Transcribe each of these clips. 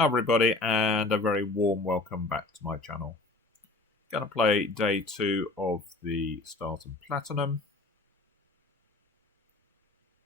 Hi everybody, and a very warm welcome back to my channel. Going to play day 2 of the Stars and Platinum.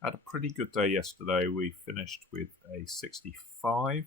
Had a pretty good day yesterday. We finished with a 65.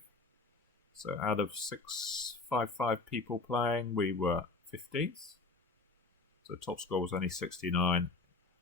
So out of 655 people playing, we were 15th. So top score was only 69.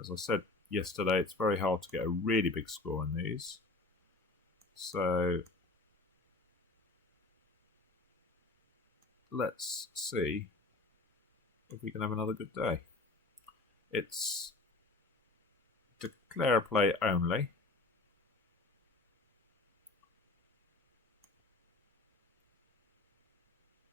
As I said yesterday, it's very hard to get a really big score in these. So let's see if we can have another good day. It's declare play only.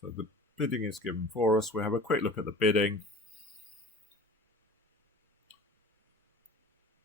So the bidding is given for us. We'll have a quick look at the bidding.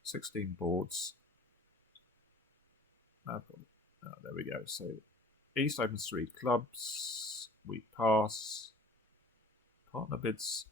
16 boards. There we go. So East opens 3 clubs. We pass. Partner bids.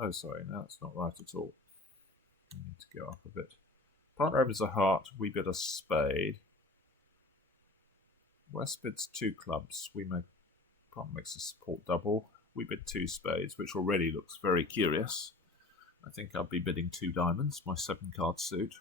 Oh, sorry, no, that's not right at all. We need to go up a bit. Partner opens a heart. We bid a spade. West bids 2 clubs. Partner makes a support double. We bid 2 spades, which already looks very curious. I think I'll be bidding 2 diamonds, my 7-card suit.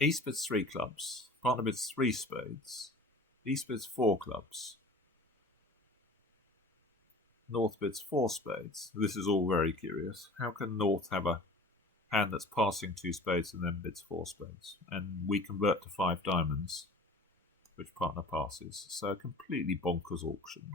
East bids 3 clubs. Partner bids 3 spades. East bids 4 clubs. North bids 4 spades. This is all very curious. How can North have a hand that's passing 2 spades and then bids 4 spades? And we convert to 5 diamonds, which partner passes. So a completely bonkers auction.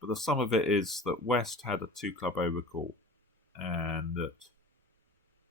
But the sum of it is that West had a 2 club overcall and that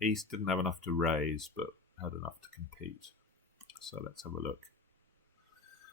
East didn't have enough to raise but had enough to compete. So let's have a look.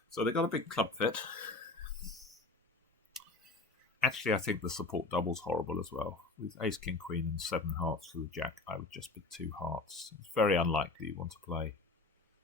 So they got a big club fit. Actually, I think the support double's horrible as well. With Ace, King, Queen and 7 hearts for the Jack, I would just bid 2 hearts. It's very unlikely you want to play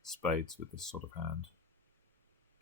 spades with this sort of hand,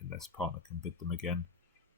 unless partner can bid them again.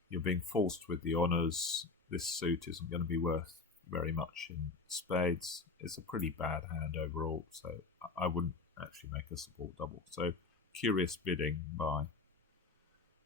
You're being forced with the honours. This suit isn't going to be worth very much in spades. It's a pretty bad hand overall, so I wouldn't actually make a support double. So curious bidding by.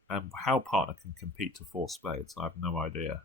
And how partner can compete to 4 spades, I have no idea.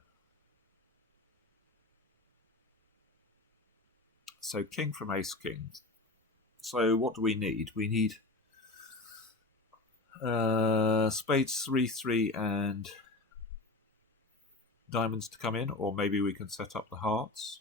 So king from ace king. So what do we need? We need spades 3-3 and diamonds to come in, or maybe we can set up the hearts.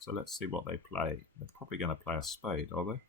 So let's see what they play. They're probably going to play a spade, are they?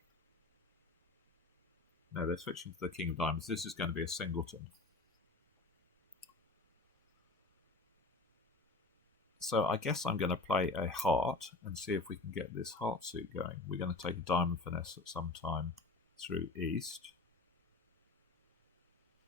No, they're switching to the king of diamonds. This is going to be a singleton. So I guess I'm going to play a heart and see if we can get this heart suit going. We're going to take a diamond finesse at some time through East.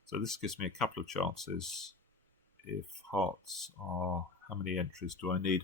So this gives me a couple of chances. If hearts are... How many entries do I need?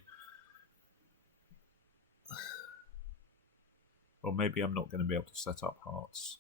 Or maybe I'm not going to be able to set up hearts.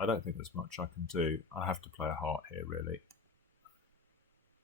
I don't think there's much I can do. I have to play a heart here, really.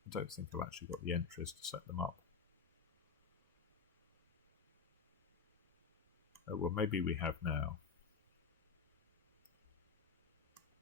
I don't think I've actually got the entries to set them up. Oh, well, maybe we have now.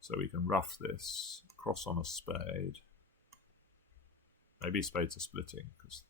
So we can rough this, cross on a spade. Maybe spades are splitting, because,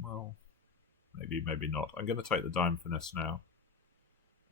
well, maybe not. I'm going to take the diamond finesse now.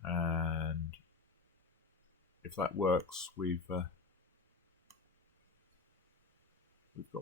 And if that works, we've got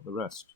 the rest.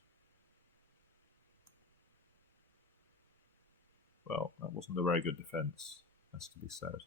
Well, that wasn't a very good defense, has to be said.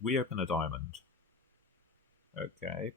We open a diamond. Okay.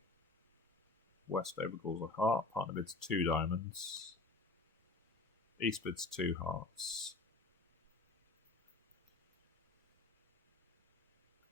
West overcalls a heart. Partner bids 2 diamonds. East bids 2 hearts.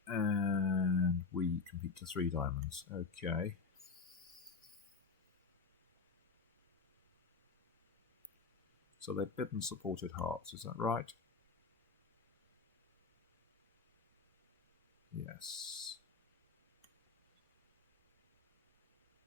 And we compete to 3 diamonds. Okay. So they've bid and supported hearts, is that right? Yes.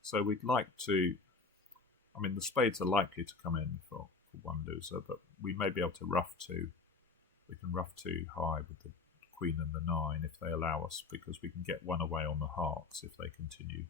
So we'd like to... I mean, the spades are likely to come in for for one loser, but we may be able to ruff two. We can ruff too high with the queen and the 9 if they allow us, because we can get one away on the hearts if they continue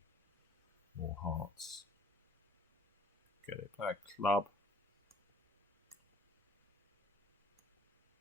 more hearts. Get it back, club.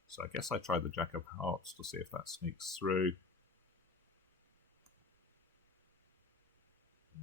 So I guess I try the jack of hearts to see if that sneaks through.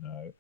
No.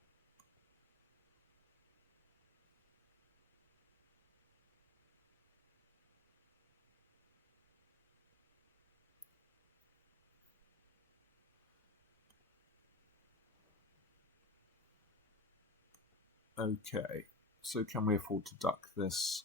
Okay, so can we afford to duck this?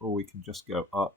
Or we can just go up.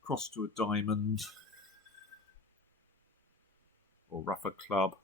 Cross to a diamond. Or ruff a club.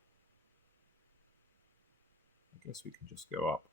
I guess we can just go up.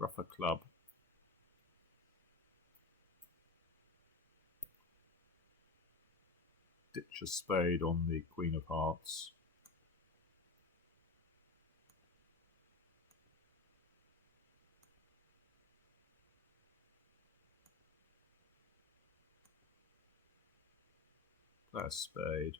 Ruff a club. Ditch a spade on the queen of hearts. Play a spade.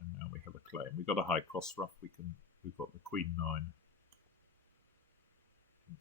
And now we have a claim. We've got a high cross ruff. We've got the queen 9.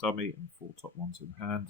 Dummy and 4 top ones in hand.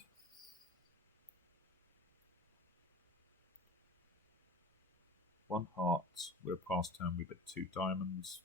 One heart. We're past turn. We bet 2 diamonds.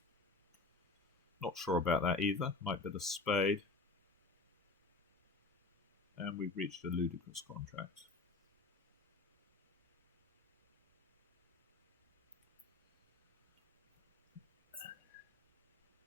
Not sure about that either. Might bet a spade. And we've reached a ludicrous contract.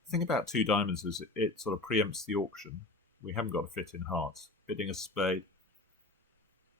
The thing about 2 diamonds is it sort of preempts the auction. We haven't got a fit in hearts. Bidding a spade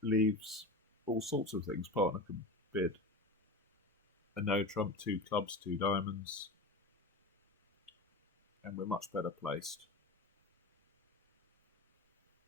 leaves all sorts of things. Partner can bid a no trump, 2 clubs, 2 diamonds, and we're much better placed.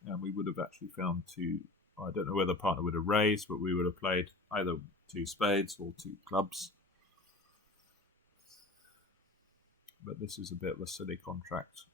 And we would have actually found 2. I don't know whether partner would have raised, but we would have played either 2 spades or 2 clubs. But this is a bit of a silly contract.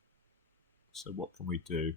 So what can we do?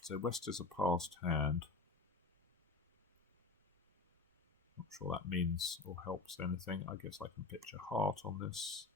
So West is a passed hand. Not sure that means or helps anything. I guess I can pitch a heart on this.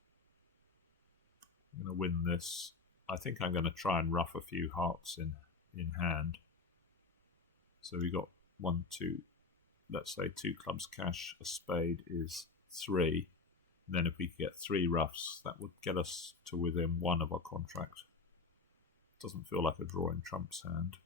I'm going to win this. I think I'm going to try and ruff a few hearts in hand. So we got 1, 2, let's say 2 clubs cash, a spade is 3. And then if we could get 3 ruffs, that would get us to within 1 of our contract. Doesn't feel like a draw in trump's hand.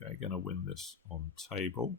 Okay, going to win this on table.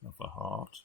Ruff a heart.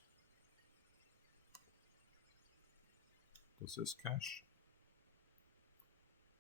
Does this cash?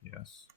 Yes.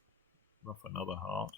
Ruff another heart.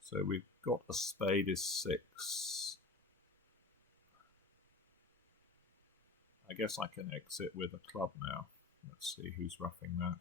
So we've got a spade is 6. I guess I can exit with a club now. Let's see who's ruffing that.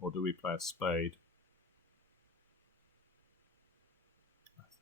Or do we play a spade?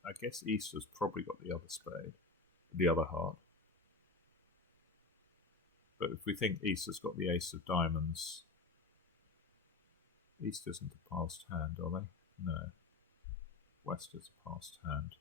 I guess East has probably got the other spade, the other heart. But if we think East has got the ace of diamonds, East isn't a passed hand, are they? No. West is a passed hand.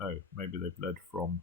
Oh, maybe they've led from...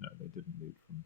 No, they didn't lead from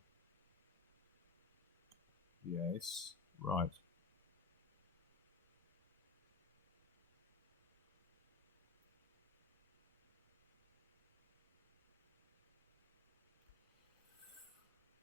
the ace. Right.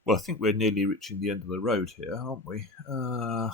Well, I think we're nearly reaching the end of the road here, aren't we? I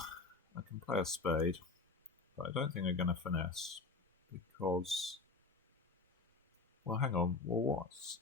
can play a spade, but I don't think I'm going to finesse because... Well, hang on. Well, what's...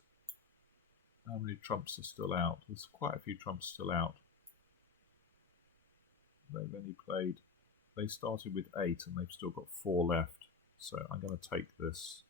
How many trumps are still out? There's quite a few trumps still out. They've only played... They started with 8 and they've still got 4 left. So I'm going to take this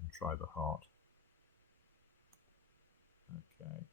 and try the heart. Okay.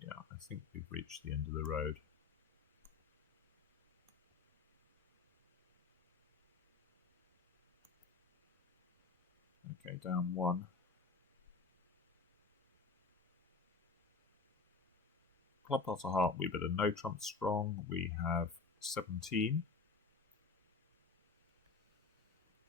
Yeah, I think we've reached the end of the road. Okay, down 1. Club plus a heart, we better no trump strong. We have 17.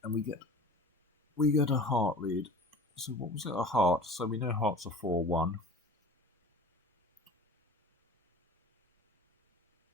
And we get a heart lead. So what was it? A heart. So we know hearts are 4-1.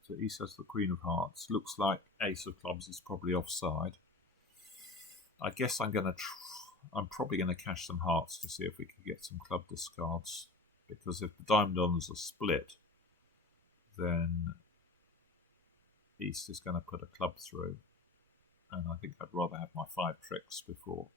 So East has the Queen of Hearts. Looks like Ace of Clubs is probably offside. I guess I'm probably gonna cash some hearts to see if we can get some club discards. Because if the diamond ons are split, then East is going to put a club through. And I think I'd rather have my 5 tricks before.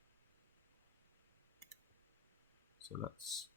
So let's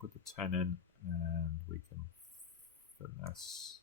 put the 10 in and we can finesse.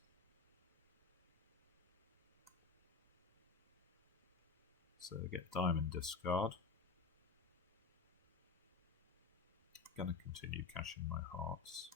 So get diamond discard. Going to continue cashing my hearts.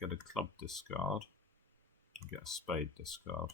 Get a club discard. And get a spade discard.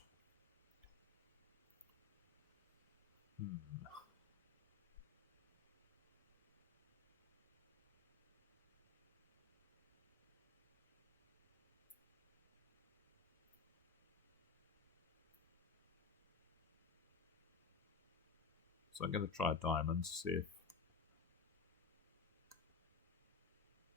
So I'm going to try a diamond to see if...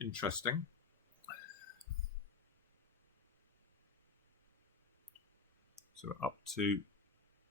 Interesting. So we're up to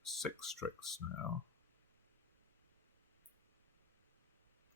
6 tricks now.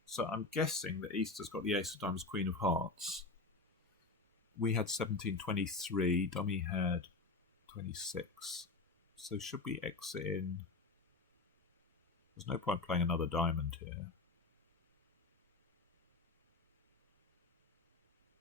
So I'm guessing that East has got the Ace of Diamonds, Queen of Hearts. We had 17-23, dummy had 26. So should we exit in? There's no point playing another diamond here.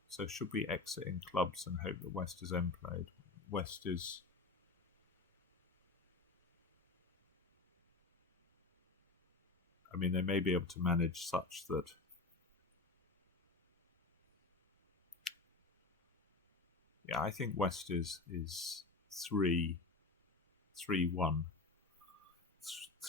So should we exit in clubs and hope that West is end played? West is... I mean, they may be able to manage such that... Yeah, I think West is 3-1,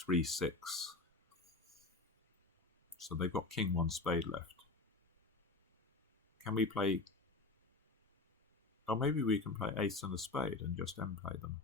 3-6. So they've got King 1 spade left. Can we play... Or maybe we can play Ace and a spade and just end play them.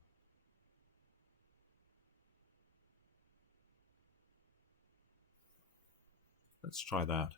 Let's try that.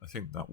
I think that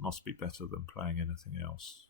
must be better than playing anything else.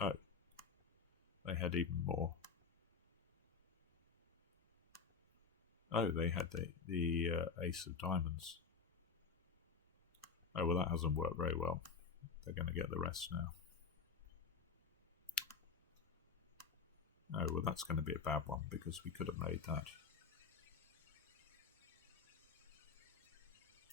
Oh, they had even more. Oh, they had the Ace of Diamonds. Oh, well, that hasn't worked very well. They're going to get the rest now. Oh, well, that's going to be a bad one because we could have made that.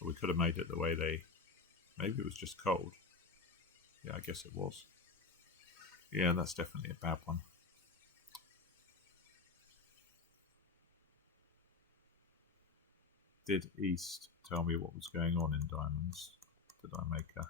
Or we could have made it the way they... Maybe it was just cold. Yeah, I guess it was. Yeah, that's definitely a bad one. Did East tell me what was going on in diamonds? Did I make a...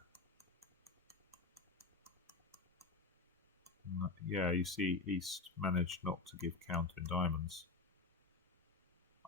Yeah, you see East managed not to give count in diamonds.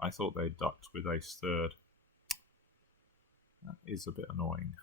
I thought they ducked with ace third. That is a bit annoying.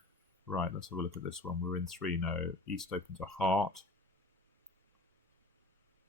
Right, let's have a look at this one. We're in 3 now. East opens a heart.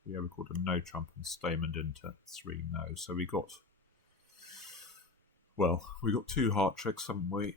We recorded no trump and Stayman into 3 no. So we got two heart tricks, haven't we?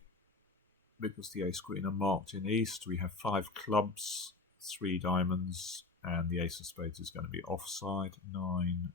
Because the ace queen are marked in east. We have 5 clubs, 3 diamonds, and the ace of spades is going to be offside. 9.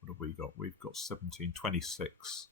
What have we got? We've got 17, 26.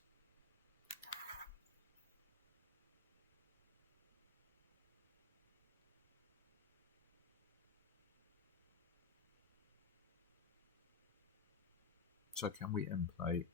So can we end play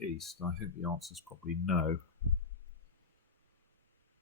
east? And I think the answer is probably no.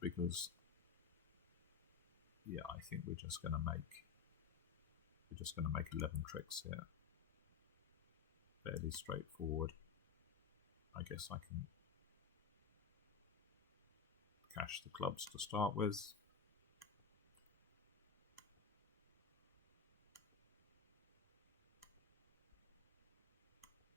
Because, yeah, I think we're just going to make 11 tricks here. Fairly straightforward. I guess I can cash the clubs to start with.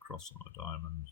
Cross on a diamond.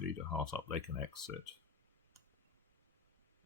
Lead a heart up, they can exit.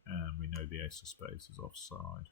And we know the ace of spades is offside.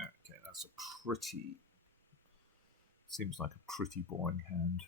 Okay, that's a pretty... seems like a pretty boring hand.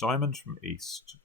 Diamond from east.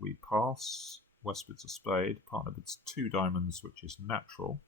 We pass. West bids a spade. Partner bids 2 diamonds, which is natural.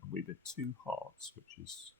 And we bid 2 hearts, which is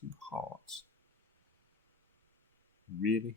2 hearts. Really?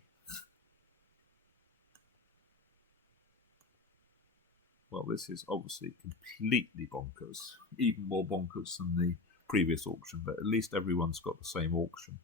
Well, this is obviously completely bonkers. Even more bonkers than the previous auction, but at least everyone's got the same auction.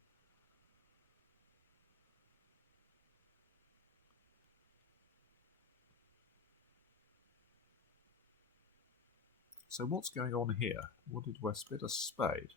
So what's going on here? What did West bid? A spade.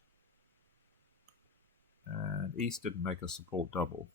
And East didn't make a support double.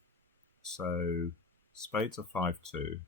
So spades are 5-2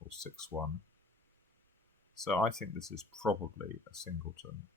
or 6-1. So I think this is probably a singleton.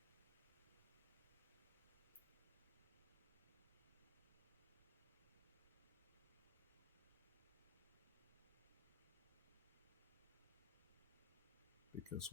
Because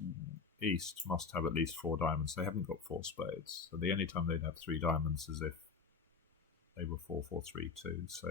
East must have at least 4 diamonds. They haven't got 4 spades. So the only time they'd have 3 diamonds is if they were 4-4-3-2. So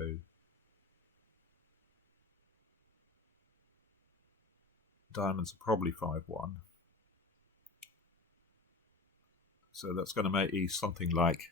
diamonds are probably 5-1. So that's going to make East something like...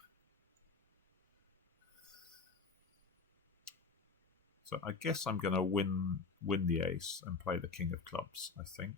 So I guess I'm going to win the ace and play the king of clubs, I think.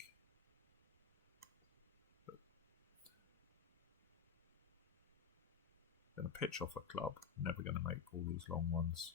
Going to pitch off a club. Never going to make all these long ones.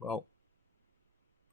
Well,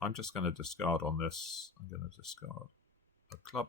I'm just going to discard on this. I'm going to discard a club.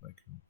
They can...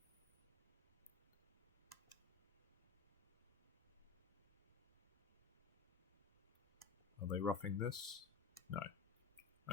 Are they roughing this? No.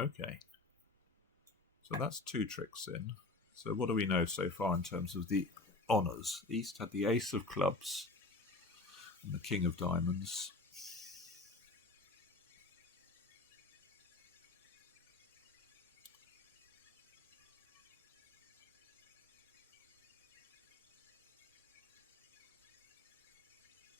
Okay. So that's 2 tricks in. So what do we know so far in terms of the honours? East had the ace of clubs and the king of diamonds.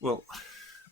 Well,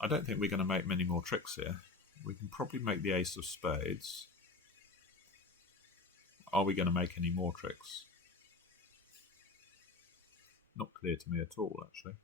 I don't think we're going to make many more tricks here. We can probably make the ace of spades. Are we going to make any more tricks? Not clear to me at all, actually.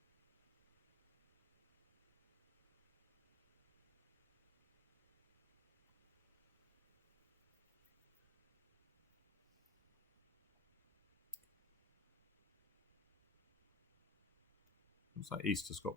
Looks like East has got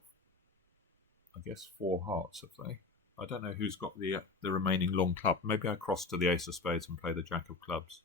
a guess 4 hearts, have they? I don't know who's got the remaining long club. Maybe I cross to the ace of spades and play the jack of clubs.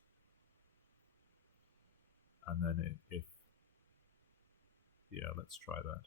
And then if... Yeah, let's try that.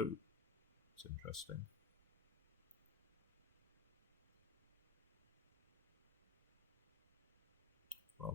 Oh, it's interesting. Well,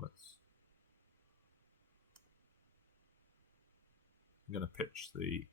I'm going to pitch the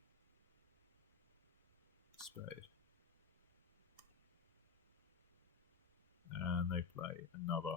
spade. And they play another.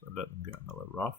So let them get another ruff.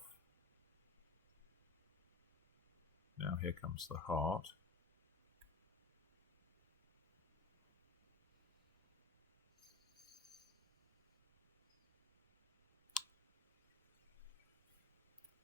Now here comes the heart.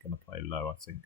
Going to play low, I think.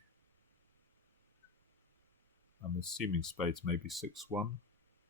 I'm assuming spades maybe 6-1,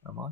am I?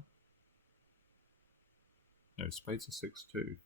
No, spades are 6-2.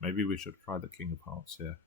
Maybe we should try the king of hearts here.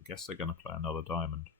I guess they're going to play another diamond.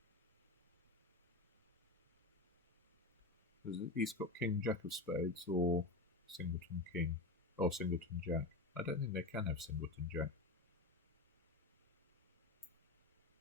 He's got king jack of spades or singleton king or singleton jack. I don't think they can have singleton jack.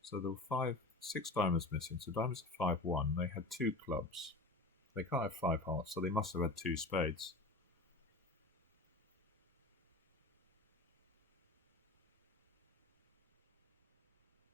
So there were 6 diamonds missing. So diamonds are 5-1. They had 2 clubs. They can't have 5 hearts, so they must have had 2 spades.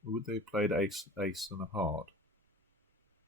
Would they have played ace and a heart?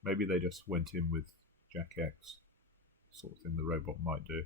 Maybe they just went in with jack X, sort of thing the robot might do.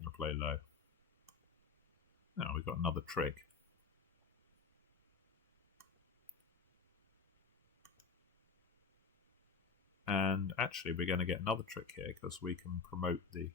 I'm going to play low. Now we've got another trick. And actually we're going to get another trick here because we can promote the...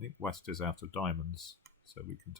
I think West is out of diamonds, so we can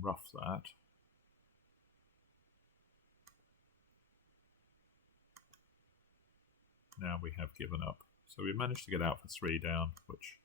rough that. Now we have given up. So we managed to get out for 3 down, which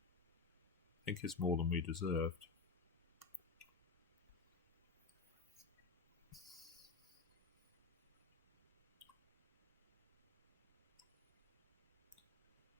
I think is more than we deserved.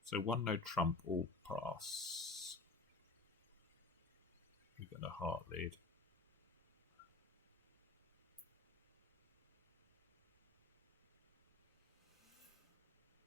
So 1 no trump, all pass. We get a heart lead.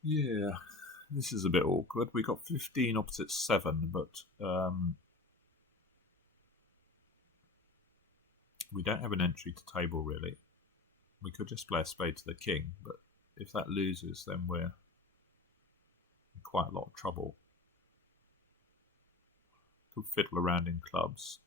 Yeah, this is a bit awkward. We got 15 opposite 7, but we don't have an entry to table really. We could just play a spade to the king, but if that loses, then we're in quite a lot of trouble. Could fiddle around in clubs.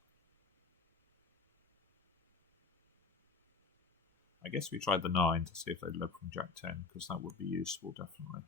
I guess we tried the 9 to see if they'd led from Jack 10, because that would be useful, definitely.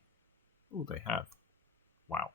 Oh, they have. Wow.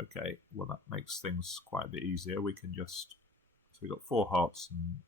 Okay, well that makes things quite a bit easier. We can just... So we've got 4 hearts and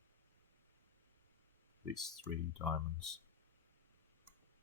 these 3 diamonds.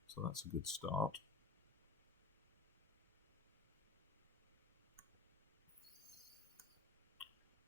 So that's a good start.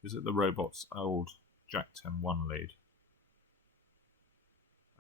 Is it the robot's old Jack 10-1 lead?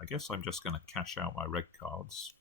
I guess I'm just going to cash out my red cards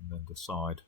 and then decide.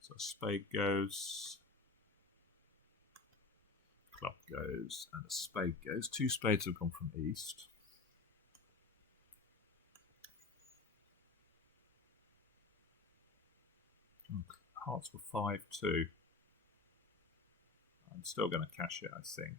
So spade goes, club goes, and a spade goes. 2 spades have gone from east. And hearts were 5-2. I'm still going to cash it, I think.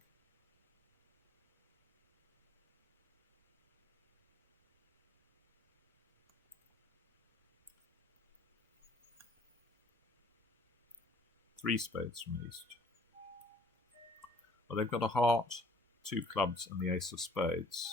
Three spades from east. Well, they've got a heart, 2 clubs, and the ace of spades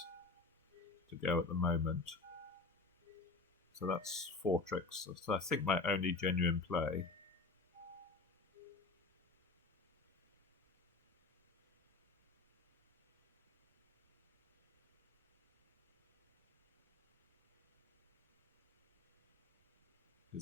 to go at the moment. So that's 4 tricks. So I think my only genuine play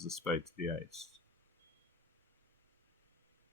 is a spade to the ace.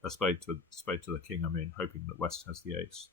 A spade to the king, I mean, hoping that West has the ace.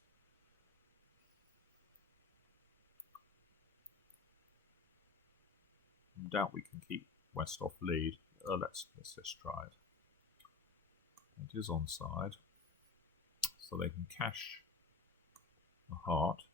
I doubt we can keep West off lead. Let's just try it. It is onside, so they can cash the heart.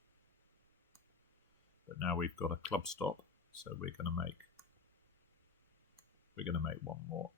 But now we've got a club stop, so we're going to make one more.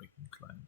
We can claim.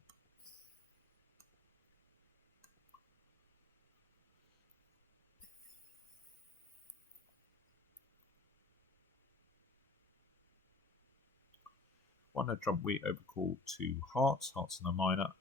One no trump, we overcall two hearts and a minor.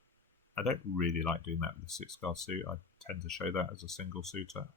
I don't really like doing that with the 6-card suit. I tend to show that as a single suitor.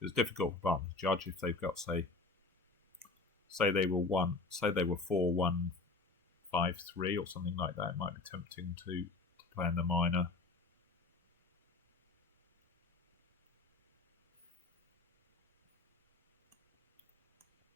It's difficult for partners to judge if they've got, say they were 4-1-5-3 or something like that. It might be tempting to play in the minor.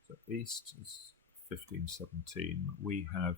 So East is 15-17. We have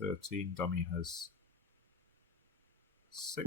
13. Dummy has 6.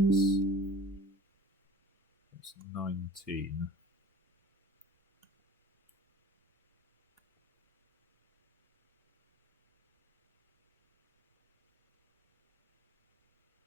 That's 19.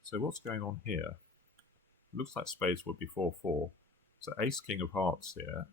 So what's going on here? Looks like spades would be 4-4. So ace king of hearts here.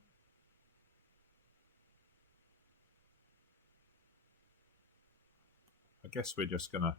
I guess we're just gonna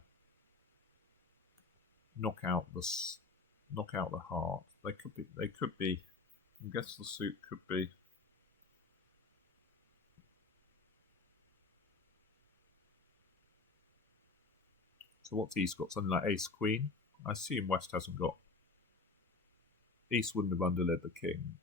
knock out the heart. They could be. I guess the suit could be. So what's East got? Something like ace queen. I assume West hasn't got. East wouldn't have underled the king.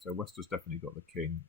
So West has definitely got the king.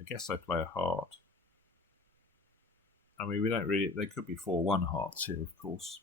I guess I play a heart. I mean, we don't really. They could be 4-1 hearts here, of course.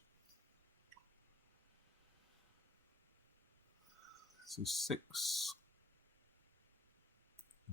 So 6.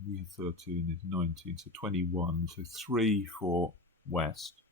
We have 13 is 19, so 21. So 3 for West.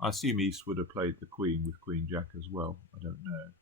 I assume East would have played the queen with Queen Jack as well. I don't know.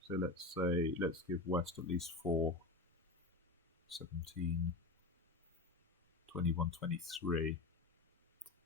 So let's give West at least 4. 17, 21, 23.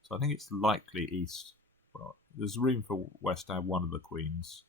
So I think it's likely East. Well, there's room for West to have one of the queens.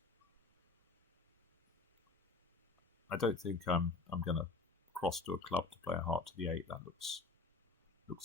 I don't think I'm going to cross to a club to play a heart to the 8. That looks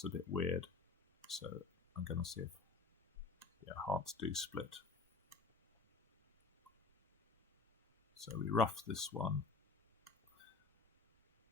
a bit weird. So I'm going to see if hearts do split. So we rough this one.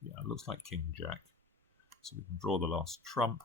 Yeah, it looks like King Jack. So we can draw the last trump.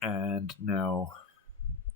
And now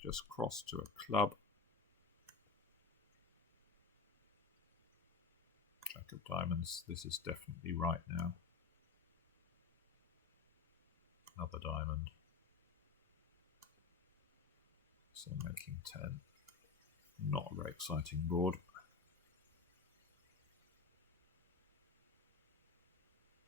just cross to a club. Jack of diamonds. This is definitely right now. Another diamond. So making 10. Not a very exciting board.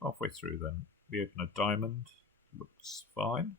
Halfway through then, we open a diamond. Looks fine.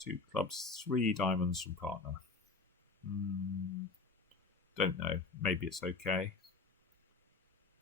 2 clubs, 3 diamonds from partner. Don't know. Maybe it's okay.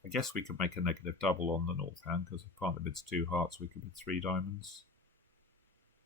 I guess we could make a negative double on the north hand because if partner bids 2 hearts, we could bid 3 diamonds.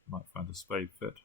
Might find a spade fit.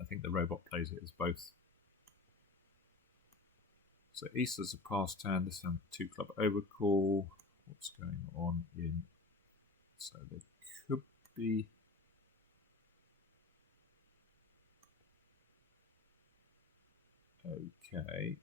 I think the robot plays it as both. So East is a passed hand. This hand 2 club overcall. What's going on in? So there could be. Okay.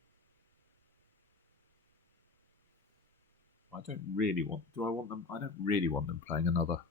I don't really want. Do I want them? I don't really want them playing another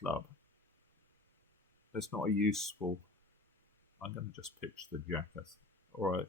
club. It's not a useful. I'm going to just pitch the jack. All right.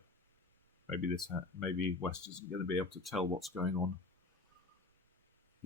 Maybe West isn't going to be able to tell what's going on.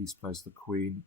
East plays the queen.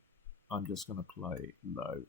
I'm just going to play low.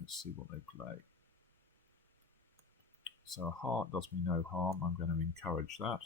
Let's see what they play. So a heart does me no harm. I'm going to encourage that.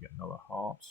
Get another heart.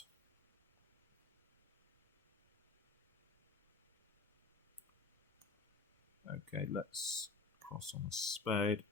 Okay, let's cross on a spade.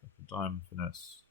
Take a diamond finesse.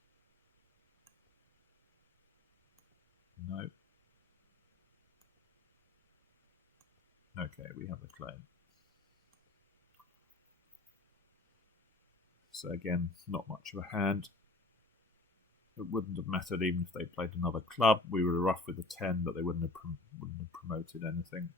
No. Okay, we have a claim. So again, not much of a hand. It wouldn't have mattered even if they played another club. We were rough with the 10, but they wouldn't have promoted anything.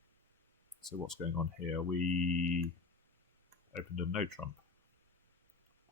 So what's going on here? We opened a no trump.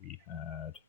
We had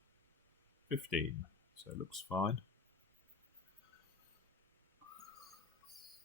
15, so it looks fine.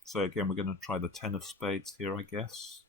So again, we're going to try the 10 of spades here, I guess.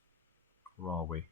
Or are we?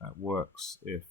That works if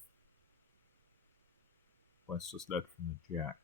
West was led from the jack.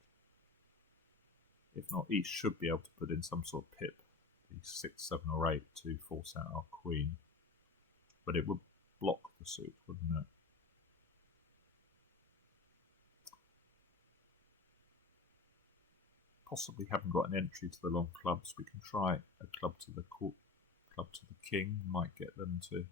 If not, East should be able to put in some sort of pip, the 6, 7 or 8 to force out our queen. But it would block the suit, wouldn't it? Possibly haven't got an entry to the long clubs. We can try a club to the court, club to the king. Might get them to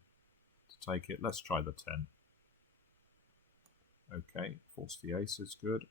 take it. Let's try the 10. Okay, force the ace is good.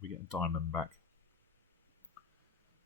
We get a diamond back.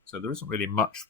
So there isn't really much.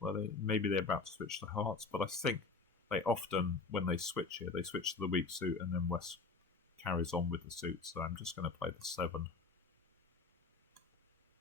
Well, maybe they're about to switch to hearts, but I think they often, when they switch here, they switch to the weak suit and then West carries on with the suit. So I'm just going to play the 7.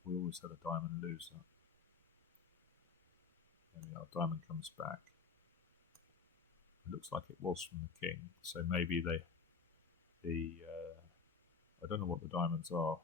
We always had a diamond loser. There we are, diamond comes back. It looks like it was from the king, so maybe I don't know what the diamonds are.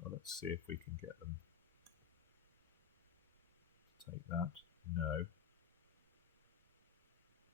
Well, let's see if we can get them to take that. No.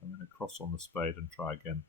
I'm going to cross on the spade and try again.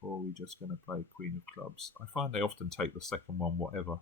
Or are we just going to play queen of clubs? I find they often take the second one, whatever.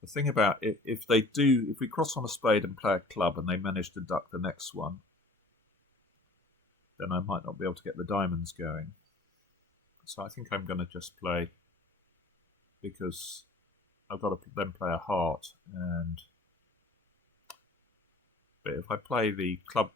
The thing about it, if we cross on a spade and play a club and they manage to duck the next one, then I might not be able to get the diamonds going. So I think I'm going to just play, because I've got to then play a heart, but if I play the club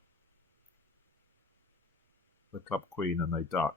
queen and they duck,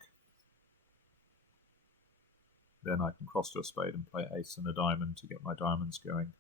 then I can cross to a spade and play ace and a diamond to get my diamonds going.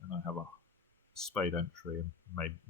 And I have a spade entry and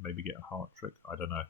maybe get a heart trick. I don't know.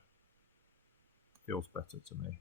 Feels better to me.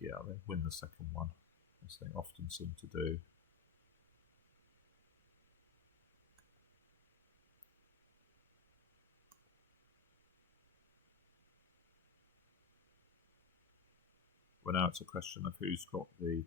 Yeah, they win the second one, as they often seem to do. Well, now it's a question of who's got the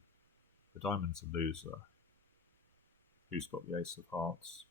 diamond's a loser. Who's got the ace of hearts?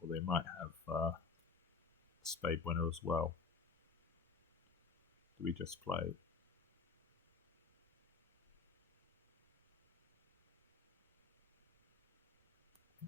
Or they might have a spade winner as well. Do we just play?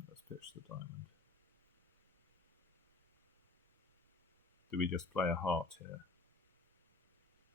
Let's pitch the diamond. Do we just play a heart here?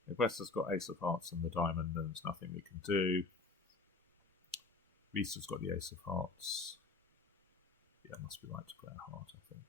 If West has got ace of hearts and the diamond, then there's nothing we can do. East has got the ace of hearts. Yeah, it must be right to play a heart, I think.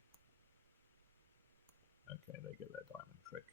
Okay, they get their diamond trick.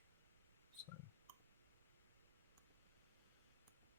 So,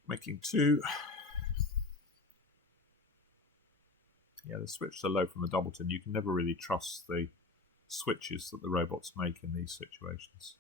making 2. Yeah, the switch to low from the doubleton. You can never really trust the switches that the robots make in these situations.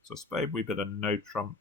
So spade, we bid a no trump,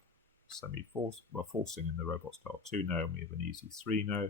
semi-force, well, forcing in the robot style 2 no, and we have an easy 3 no.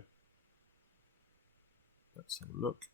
Let's have a look.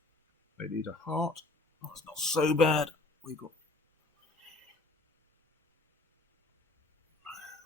They need a heart. Oh, it's not so bad. I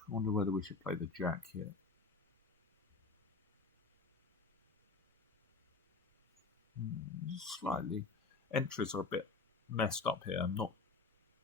wonder whether we should play the jack here. Slightly. Entries are a bit messed up here. I'm not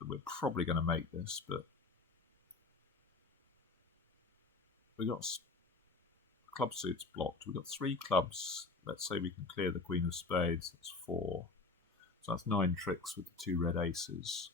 that we're probably going to make this, but we got club suits blocked. We've got 3 clubs. Let's say we can clear the Queen of Spades. That's 4. So that's 9 tricks with the 2 red aces.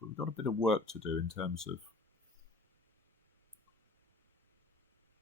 But we've got a bit of work to do in terms of...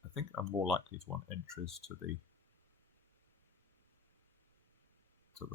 I think I'm more likely to want entries to the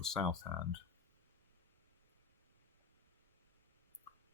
south hand.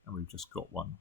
And we've just got one.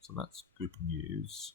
So that's good news.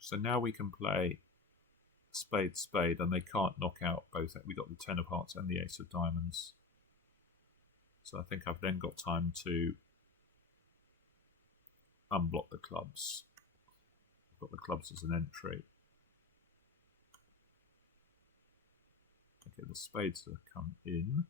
So now we can play spade, spade, and they can't knock out both. We got the 10 of hearts and the ace of diamonds. So I think I've then got time to unblock the clubs. I've got the clubs as an entry. Okay, the spades have come in.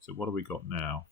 So what have we got now?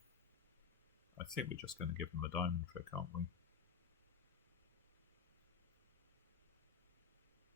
I think we're just going to give them a diamond trick, aren't we?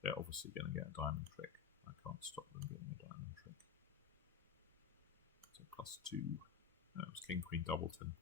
They're obviously going to get a diamond trick. I can't stop them getting a diamond trick. So +2. That was King, Queen, Doubleton.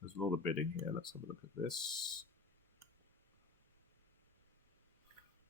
There's a lot of bidding here. Let's have a look at this.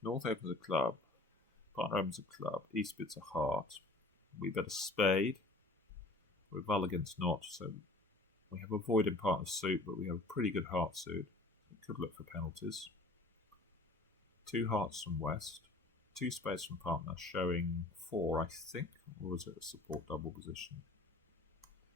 North opens a club. Partner opens a club. East bids a heart. We bet a spade. We're Val against not, so we have a void in partner suit, but we have a pretty good heart suit. We could look for penalties. 2 hearts from West. 2 spades from partner, showing 4, I think. Or is it a support double position?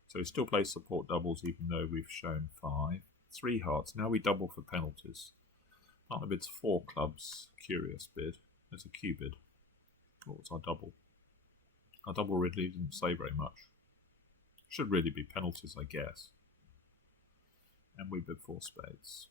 So we still play support doubles even though we've shown 5. 3 hearts. Now we double for penalties. Partner bids 4 clubs. Curious bid. There's a Q bid. What was our double? Our double really didn't say very much. Should really be penalties, I guess. And we bid 4 spades.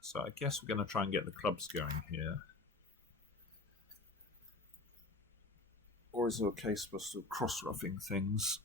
So I guess we're going to try and get the clubs going here. Or is there a case for sort of cross-ruffing things?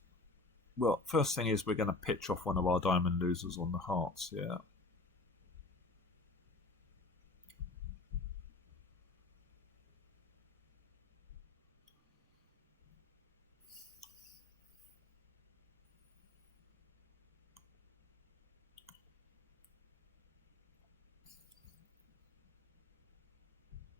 Well, first thing is we're going to pitch off one of our diamond losers on the hearts here.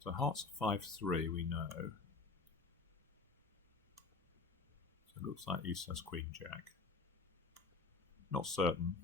So hearts are 5-3, we know. So it looks like East has Queen Jack. Not certain.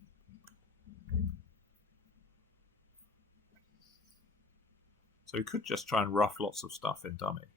So we could just try and rough lots of stuff in dummy.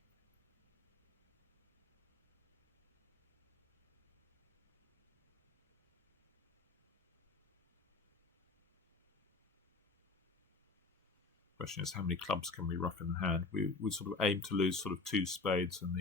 Question is how many clubs can we rough in the hand? We sort of aim to lose sort of 2 spades and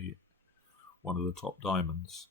one of the top diamonds.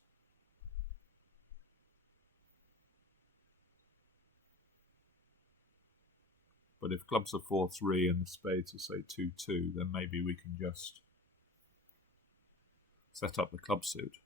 But if clubs are 4-3 and the spades are say 2-2, then maybe we can just set up the club suit.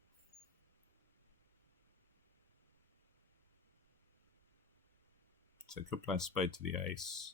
So could play a spade to the ace.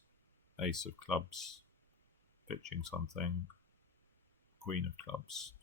Ace of clubs, pitching something, Queen of clubs.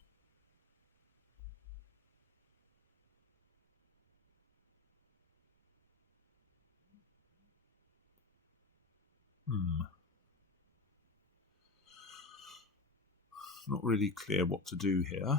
Not really clear what to do here.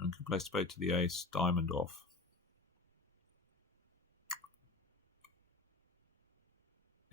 And could play spade to the ace, diamond off.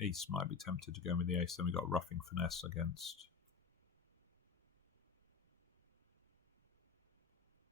East might be tempted to go with the ace, then we got roughing finesse against.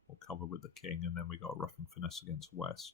Or cover with the king, and then we got roughing finesse against West.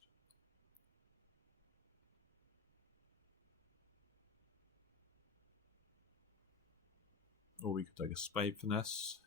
Or we could take a spade finesse.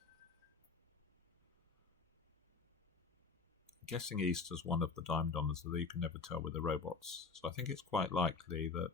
I'm guessing East has one of the diamond honours, although you can never tell with the robots. So I think it's quite likely that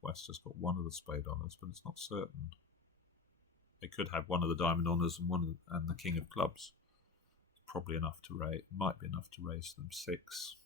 West has got one of the spade honours, but it's not certain. They could have one of the diamond honours and the king of clubs. Probably enough to raise. Might be enough to raise them 6.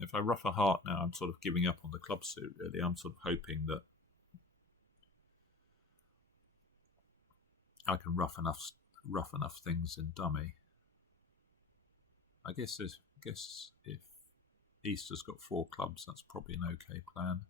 If I ruff a heart now, I'm sort of giving up on the club suit, really. I'm sort of hoping that I can rough enough things in dummy. I guess if East has got 4 clubs, that's probably an okay plan.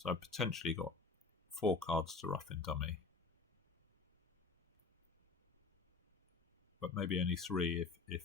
So I've potentially got 4 cards to rough in dummy. But maybe only 3 if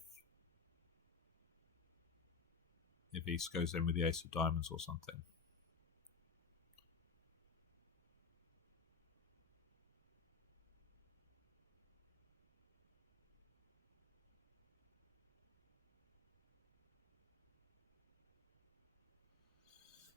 East goes in with the ace of diamonds or something.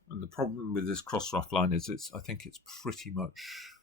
And the problem with this cross rough line is I think it's pretty much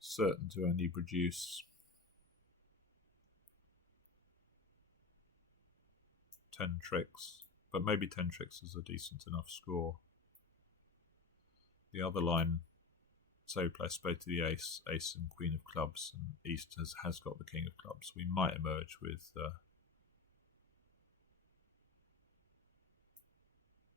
certain to only produce 10 tricks, but maybe 10 tricks is a decent enough score. The other line, so we play spade to the ace, ace and queen of clubs, and East has got the king of clubs. We might emerge with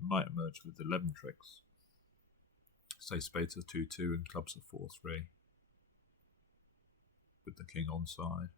might emerge with 11 tricks. Say spades are 2-2 and clubs are 4-3 with the king on side.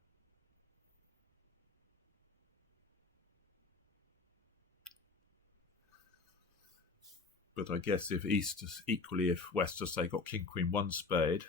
But I guess if East is equally, if West has say got king queen 1 spade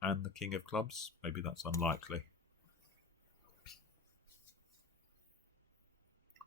and the king of clubs, maybe that's unlikely.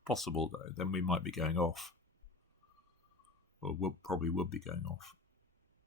Possible though, then we might be going off. Or we'll probably would be going off,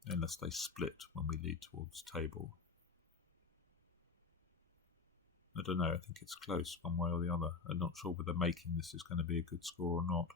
unless they split when we lead towards table. I don't know, I think it's close one way or the other. I'm not sure whether making this is going to be a good score or not.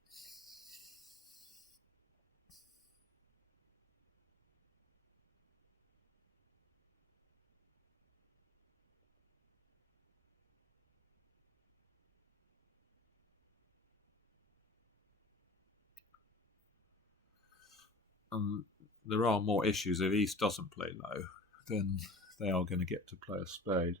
And there are more issues. If East doesn't play low, then they are going to get to play a spade.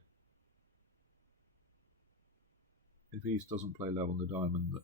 If East doesn't play low on the diamond,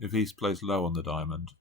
if East plays low on the diamond,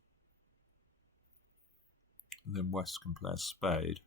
then West can play a spade.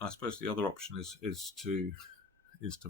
I suppose the other option is to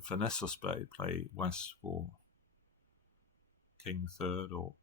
finesse a spade, play West for king third, or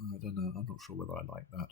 I don't know. I'm not sure whether I like that.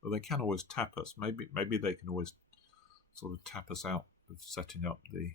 But they can always tap us. Maybe they can always sort of tap us out of setting up the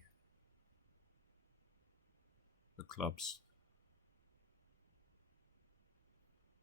clubs.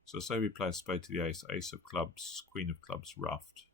So say we play a spade to the ace, ace of clubs, queen of clubs ruffed,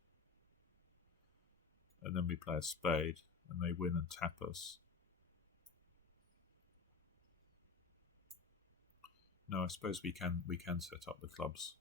and then we play a spade, and they win and tap us. No, I suppose we can set up the clubs.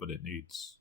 but it needs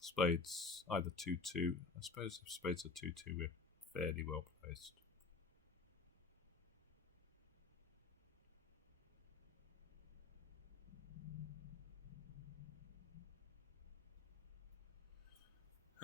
spades either 2-2. I suppose if spades are 2-2, we're fairly well placed.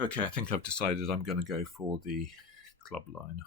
Okay, I think I've decided I'm going to go for the club line.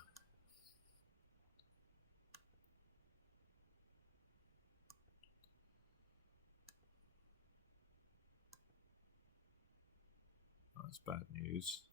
That's bad news.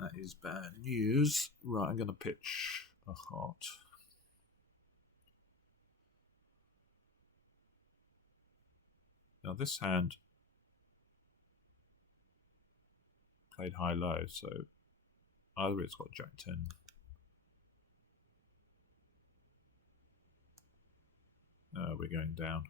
That is bad news. Right, I'm going to pitch a heart. Now this hand played high-low, so either it's got Jack-10. We're going down.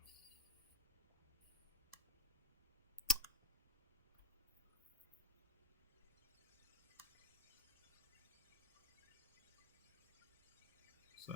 So,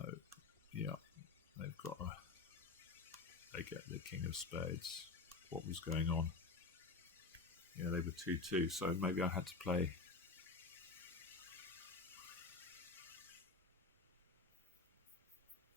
yeah, they've got they get the king of spades. What was going on? Yeah, they were 2-2, so maybe I had to play.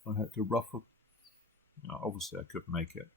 I had to ruffle. No, obviously, I couldn't make it.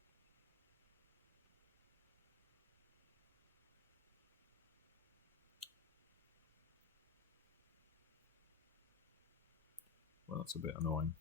Well, that's a bit annoying.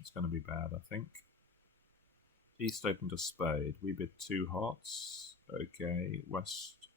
It's going to be bad, I think. East opened a spade. We bid 2 hearts. Okay, West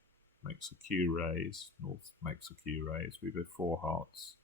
makes a Q raise. North makes a Q raise. We bid 4 hearts.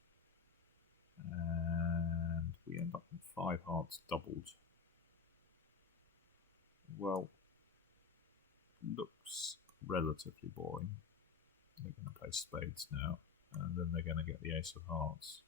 And we end up with 5 hearts doubled. Well, looks relatively boring. They're going to play spades now, and then they're going to get the ace of hearts.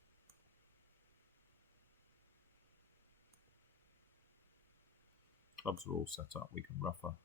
Clubs are all set up. We can ruffer.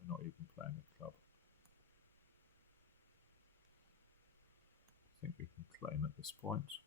We're not even playing a club. I think we can claim at this point.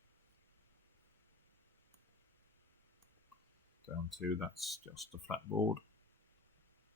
Down 2, that's just a flat board.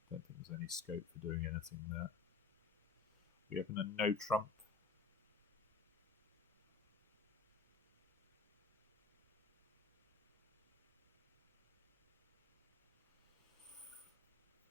Don't think there's any scope for doing anything there. We open a no trump.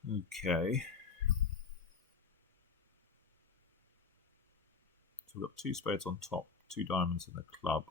Okay. So we've got 2 spades on top, 2 diamonds in the club.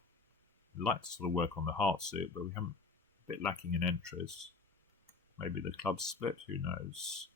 We'd like to sort of work on the heart suit, but we haven't, a bit lacking in entries. Maybe the club split, who knows?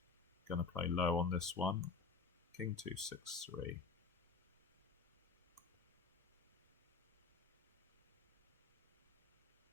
Going to play low on this one. King 2, 6, 3.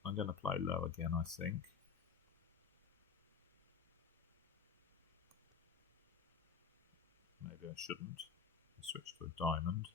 I'm going to play low again, I think. Maybe I shouldn't. I switch to a diamond.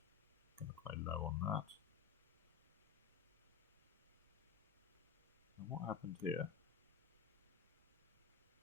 I'm going to play low on that. And what happened here?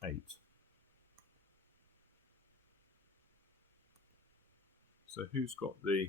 8. So who's got the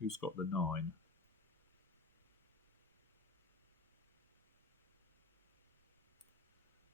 9?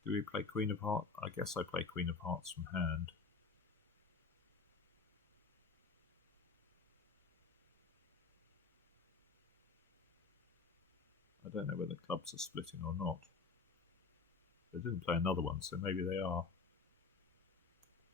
Do we play Queen of Hearts? I guess I play Queen of Hearts from hand. I don't know whether clubs are splitting or not. They didn't play another one, so maybe they are.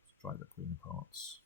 Let's try the Queen of Hearts.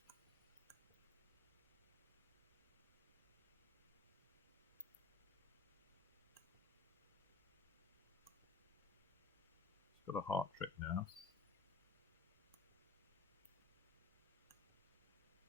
It's got a heart trick now.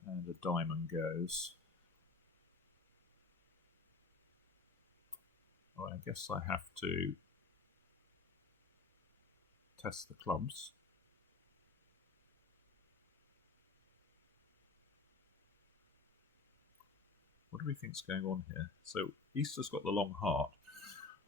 And a diamond goes. Oh, I guess I have to test the clubs. What do we think's going on here? So East has got the long heart.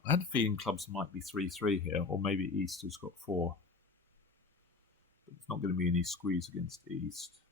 I had a feeling clubs might be 3-3 here, or maybe East has got 4. But there's not going to be any squeeze against East.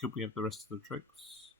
Could we have the rest of the tricks?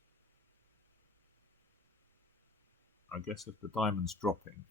I guess if the diamond's dropping,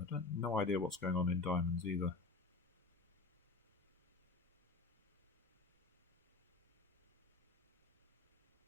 I don't no idea what's going on in diamonds either.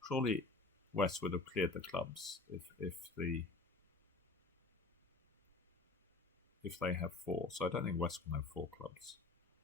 Surely West would have cleared the clubs if they have 4. So I don't think West can have 4 clubs.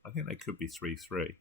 I think they could be 3-3.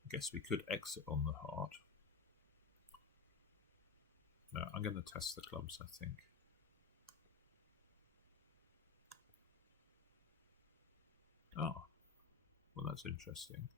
I guess we could exit on the heart. No, I'm going to test the clubs, I think. Oh, well, that's interesting.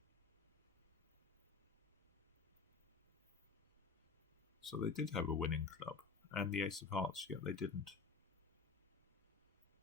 So they did have a winning club, and the ace of hearts, yet they didn't.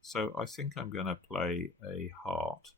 So I think I'm going to play a heart.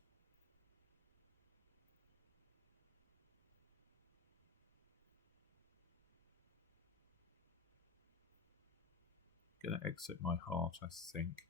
Going to exit my heart, I think.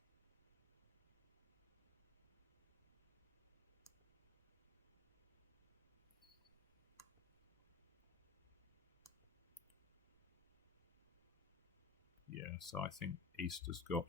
Yeah, so I think Easter's got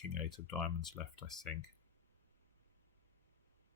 king 8 of diamonds left, I think.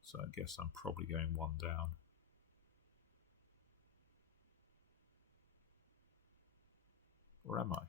So I guess I'm probably going 1 down. Or am I?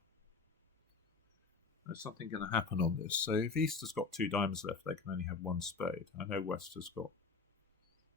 There's something going to happen on this. So if Easter's got 2 diamonds left, they can only have 1 spade. I know West has got...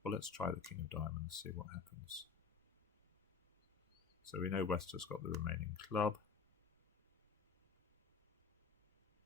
Well, let's try the king of diamonds, see what happens. So we know West has got the remaining club.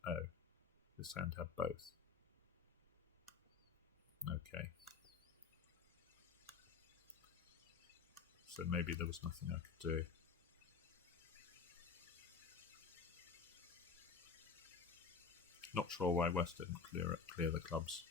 Oh, this hand had both. Okay. So maybe there was nothing I could do. Not sure why West didn't clear the clubs.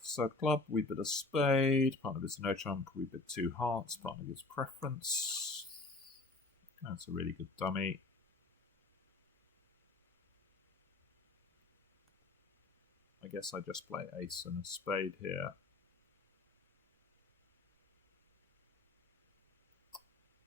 So club, we bid a spade. Partner bids no trump. We bid 2 hearts. Partner gives preference. That's a really good dummy. I guess I just play ace and a spade here.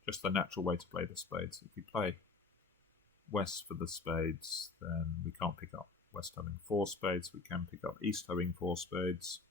Just the natural way to play the spades. If we play West for the spades, then we can't pick up West having 4 spades. We can pick up East having 4 spades.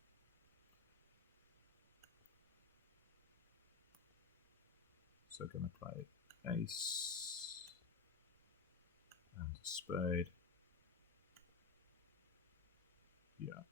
So going to play ace and a spade. Yeah,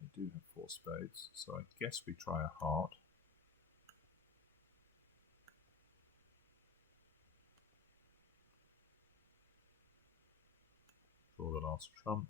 they do have 4 spades, so I guess we try a heart. Draw the last trump.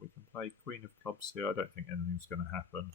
We can play Queen of Clubs here. I don't think anything's going to happen,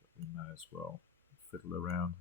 but we may as well fiddle around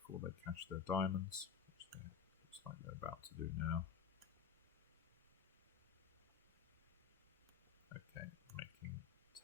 before they cash their diamonds, which looks like they're about to do now. Okay, making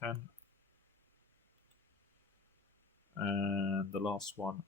10. And the last one,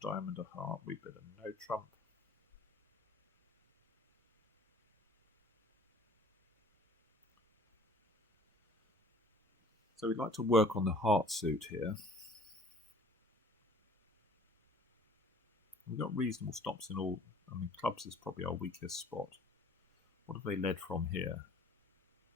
diamond a heart, we bid a no trump. So we'd like to work on the heart suit here. We've got reasonable stops in all. I mean, clubs is probably our weakest spot. What have they led from here?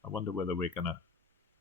I wonder whether we're going to,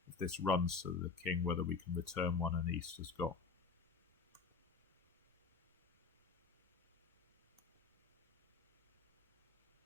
if this runs to the king, whether we can return one and East has got.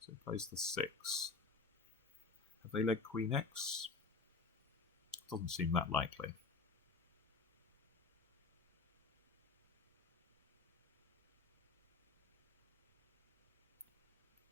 So it plays the 6. Have they led Queen X? Doesn't seem that likely.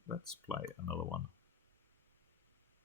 Let's play another one.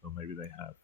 Or maybe they have.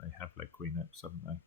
They have led Queen X, haven't they?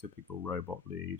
Typical robot lead.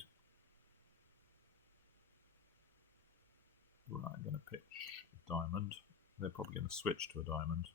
Right, I'm going to pitch a diamond. They're probably going to switch to a diamond.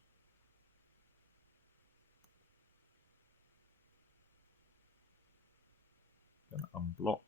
Going to unblock.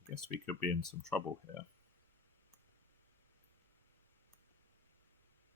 I guess we could be in some trouble here.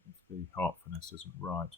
If the heart finesse isn't right.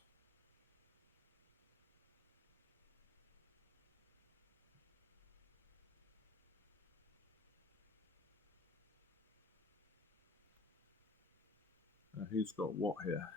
Who's got what here?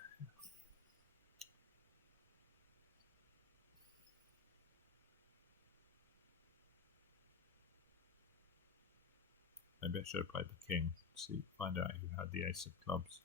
Maybe I should have played the king. See, find out who had the ace of clubs.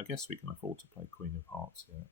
I guess we can afford to play queen of hearts here.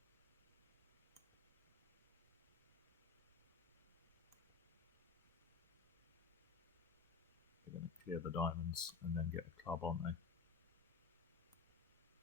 They're going to clear the diamonds and then get a club, aren't they?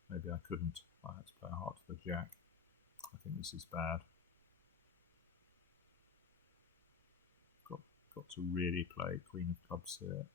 Maybe I couldn't. I had to play a heart to the jack. I think this is bad. Got to really play queen of clubs here.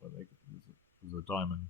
Well, there's a diamond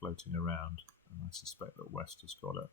floating around, and I suspect that West has got it.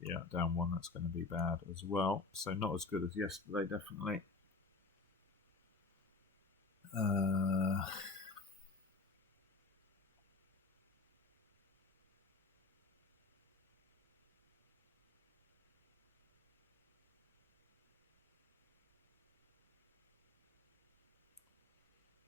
Yeah, down one, that's going to be bad as well. So not as good as yesterday, definitely.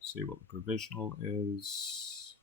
See what the provisional is.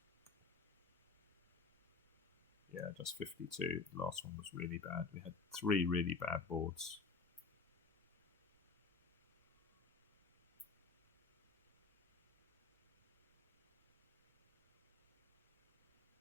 Yeah, just 52. The last one was really bad. We had 3 really bad boards.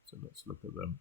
So let's look at them.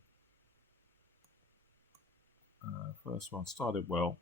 First one started well,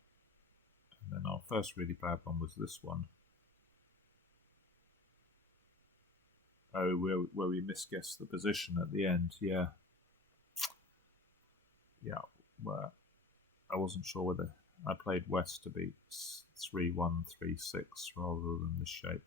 and then our first really bad one was this one. Oh, where we misguessed the position at the end, yeah. Yeah, where I wasn't sure whether I played West to be 3-1, 3-6 rather than this shape.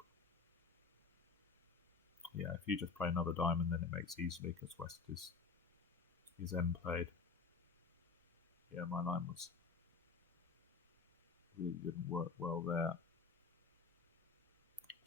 Yeah, if you just play another diamond, then it makes easily because West is end played. Yeah, my line really didn't work well there.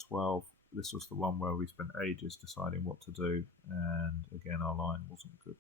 12. This was the one where we spent ages deciding what to do, and again our line wasn't good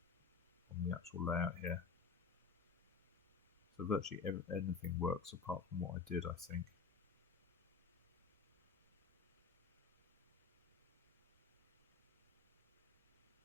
on the actual layout here. So virtually anything works apart from what I did, I think.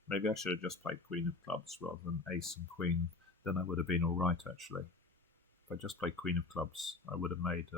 Maybe I should have just played queen of clubs rather than ace and queen. Then I would have been all right, actually. If I just played queen of clubs, I would have made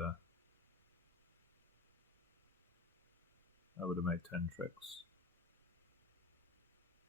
10 tricks.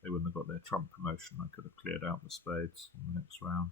They wouldn't have got their trump promotion. I could have cleared out the spades in the next round.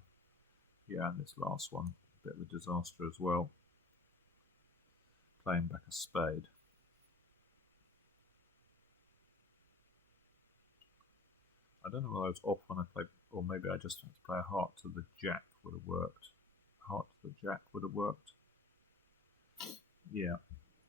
Yeah, and this last one, a bit of a disaster as well. Playing back a spade. I don't know whether I was off when I played, or maybe I just had to play a heart to the jack would have worked. Heart to the jack would have worked. Yeah,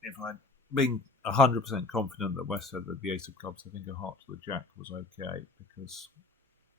if I'd been 100% confident that West had the ace of clubs, I think a heart to the jack was okay, because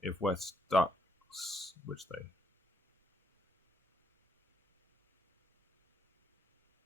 if West ducks, which they...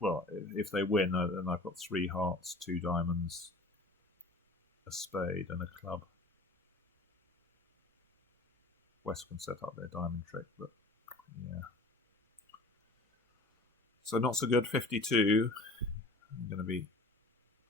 Well, if they win, then I've got 3 hearts, 2 diamonds, a spade and a club. West can set up their diamond trick, but yeah. So not so good, 52. I'm going to be,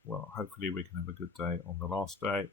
well, hopefully we can have a good day on the last day.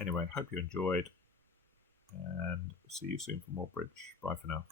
Anyway, hope you enjoyed, and see you soon for more bridge. Bye for now.